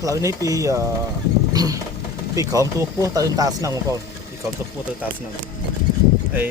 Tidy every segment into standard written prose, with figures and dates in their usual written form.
ផ្លូវនេះពីពីក្រោមទួលពោះទៅតាស្នឹងបងប្អូនពីក្រោមទួលពោះទៅតាស្នឹងហើយ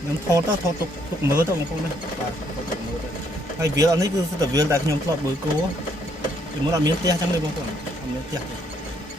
ខ្ញុំថតទុកមើលទៅបងប្អូនណាបាទថតទុកមើលទៅហើយវាលនេះគឺតែវាលដែលខ្ញុំធ្លាប់មើលគោពីមុនអត់មានផ្ទះចឹងទេបងប្អូនអត់មានផ្ទះទេ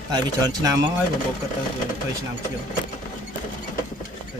តែវាច្រើនឆ្នាំមកហើយបងប្អូនគិតទៅ20ឆ្នាំជាង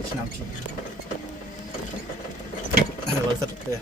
20ឆ្នាំជាងហើយសិតផ្ទះ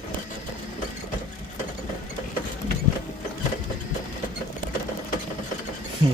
ផ្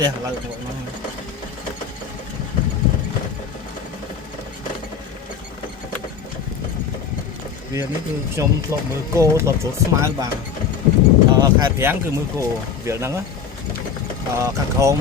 ទះឡើយមកហ្នឹងវានេះគឺខ្ញុំធ្លាប់មើលគោធ្លាប់ជត់ស្មៅបាទខែប្រាំងគឺមើលគោវាហ្នឹងខាងក្រោម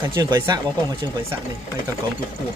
ខាងជើងបៃសាក់បងប្អូនខាងជើងបៃសាក់នេះហើយខាងក្រោមទូពោះ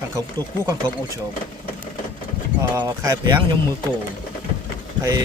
ខាងក្រោមទូពោះខាងក្រោមអូជ្រោបខែប្រាំងខ្ញុំមើលគោហើយ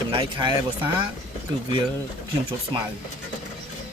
ចំណែកខែវស្សាគឺវាខ្ញុំជត់ស្មៅ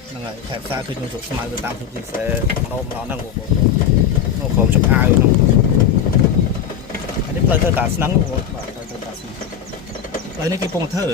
ហ្នឹងហើយខែវស្សាគឺខ្ញុំជត់ស្មៅទៅតាមទូទីខ្សែម្ដងហ្នឹងបងប្អូននៅក្រោមចុកអាវហ្នឹងផ្លូវទៅតាស្នឹងបាទផ្លូវទៅតាស្នឹងផ្លូវនេះគេពងធ្វើ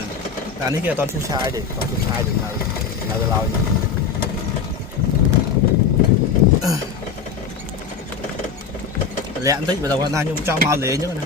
តែនេះគេអត់ឈូសឆាយទេអត់ឈូសឆាយទេនៅឡើយលាក់បន្តិចបើថាខ្ញុំចង់មកលេងហ្នឹងណា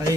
ហើយ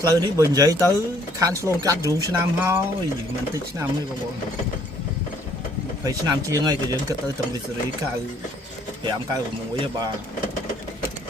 ផ្លូវនេះបើនិយាយទៅខានឆ្លងកាត់យូរឆ្នាំហើយមិនតិចឆ្នាំទេបងប្អូន20ឆ្នាំជាងហើយក៏យើងគិតទៅទាំងវិសេរី95 96បាទ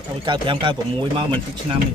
95 96មកមិនតិចឆ្នាំទេ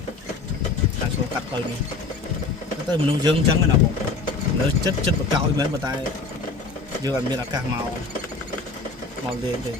ខាងឆ្លងកាត់ផ្លូវនេះទៅមនុស្សយើងអញ្ចឹងណាបងនៅចិត្តបកោយមែនប៉ុន្តែយើងអត់មានឱកាសមកលេងទេ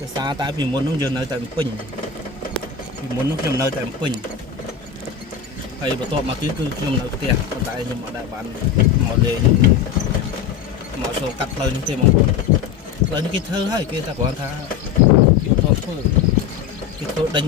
ដោយសារតែពីមុននោះយើងនៅតែពេញពីមុននោះខ្ញុំនៅតែពេញហើយបន្ទាប់មកទៀតគឺខ្ញុំនៅផ្ទះប៉ុន្តែខ្ញុំអត់ដែលបានមកលេងមកឆ្លងកាត់ផ្លូវនេះទេបងប្អូនផ្លូវនេះគេធ្វើហើយគេតែគ្រាន់ថាគេថតធ្វើគេធ្វើដេញ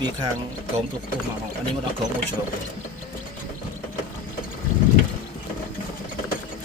ពីខាងក្រោមទូពោះមកអានេះមកដល់ក្រោមអូជ្រោប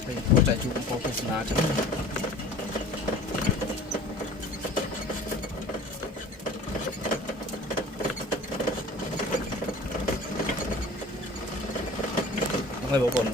ហើយពួកចែកជូនបងប្អូនទស្សនាចឹងហើយបងប្អូន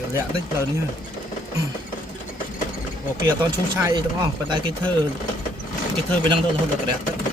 វាលាក់តិចផ្លូវនេះអូគេអត់តន់ឈូសឆាយអីទាំងអស់ប៉ុន្តែគេធ្វើពីហ្នឹងទៅរហូតដល់ក្រាស់ទឹក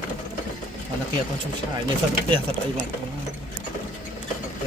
តែគេអត់តន់ឈូសឆាយនេះសិតផ្ទះសិតអីបងប្អូនផ្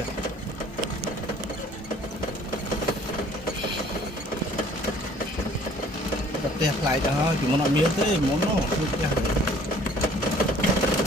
ទះផ្លែកទៅហើយពីមុនអត់មានទេមុននោះគឺផ្ទះ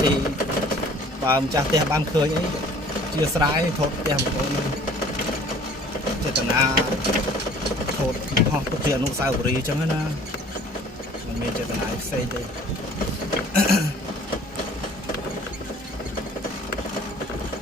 ទីបើម្ចាស់ផ្ទះបានឃើញអីជាស្រ័យថតផ្ទះបងប្អូនចេតនាថតហោះទុកជាអនុស្សាវរីយ៍អញ្ចឹងណាមិនមានចេតនាផ្សេងទេ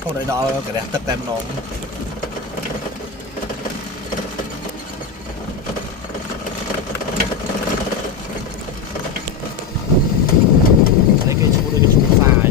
ថតឲ្យដល់ក្រាស់ទឹកតែម្ដងនេះគេឈូដូចគេឈូផ្សាយ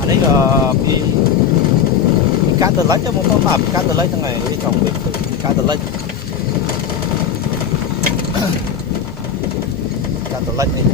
អានេះក៏ពីកាត់តលិចទៅបងប្អូនបាទកាត់តលិចហ្នឹងហើយវាចង់វាកាត់តលិចកាត់តលិចនេះ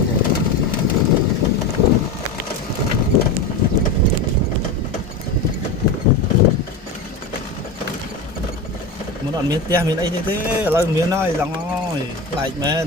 មិនអត់មានផ្ទះមានអីទេឥឡូវមានហើយឡងហើយប្លែកមែន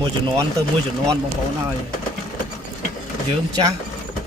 មួយជំនាន់ទៅមួយជំនាន់បងប្អូនហើយយើងចាស់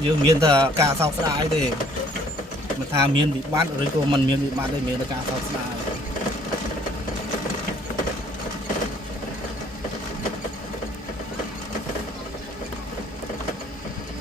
យើងមានតែការសោកស្ដាយទេមិនថាមានវិបត្តិឬក៏មិនមានវិបត្តិទេមានតែការសោកស្ដាយ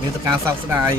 មានតែការសោកស្ដាយ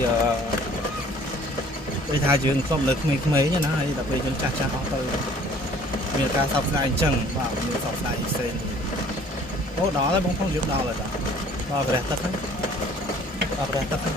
ដូចថាយើងធ្លាប់នៅក្មេងៗណាហើយដល់ពេលយើងចាស់អស់ទៅមានការសោកស្ដាយអញ្ចឹងបាទមានសោកស្ដាយផ្សេងអូដល់ហើយបងប្អូនយើងដល់ហើយដល់ក្រាស់ទឹកហើយដល់ក្រាស់ទឹកហើយ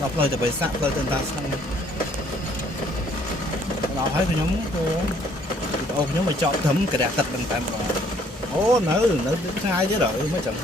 ដល់ផ្លូវទៅបិសាក់ផ្លូវទៅតាស្នឹងដល់ហើយខ្ញុំគឺអូខ្ញុំមកចតត្រឹមក្រាស់ទឹកហ្នឹងតែម្ដងអូនៅឆ្ងាយទៀតហើយមិនចឹង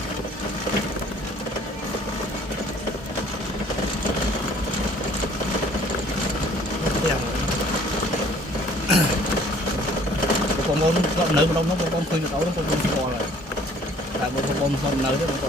បងប្អូននៅម្ដងនោះបងប្អូនឃើញម្ដងនោះបងប្អូនស្គាល់ហើយ tại bộ bom không nới đấy bộ to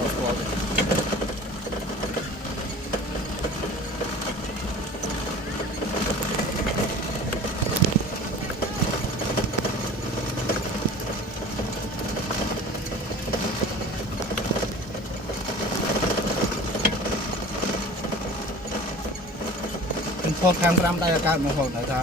พอแคมรำได้อาการมาพอได้ถ้า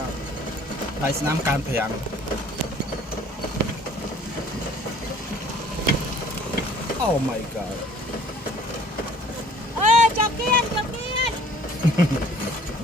ได้สนามการพยางโอ้ my god จอกเกียน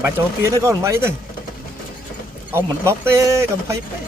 bà chỗ kia nó còn mấy thôi ông mình bóc tê cầm phay phay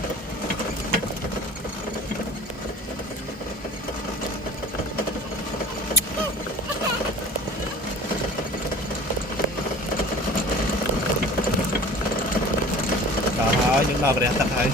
đó những bà đẹp thật hay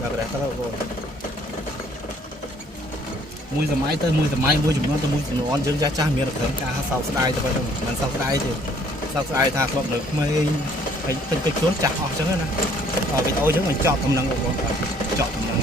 bà đẹp thật rồi mùi tầm mai tới mùi tầm mai mùi chúng nó tới mùi chúng nó ăn trứng cha cha miệng được cả sau sai cho bạn mình sau sai thì sau sai thà không được mấy cái cuốn chặt họ chứ nè ở cái tôi chứ mình chọn tầm năng của chọn tầm năng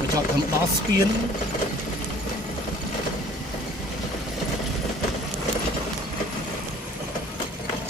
mình chọn tầm đó spin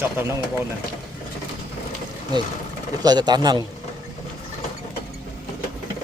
chọn tầm năng của con này này đứt lời từ tán năng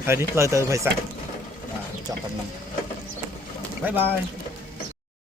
hay đứt lời từ phải sạch chọn tầm năng bye bye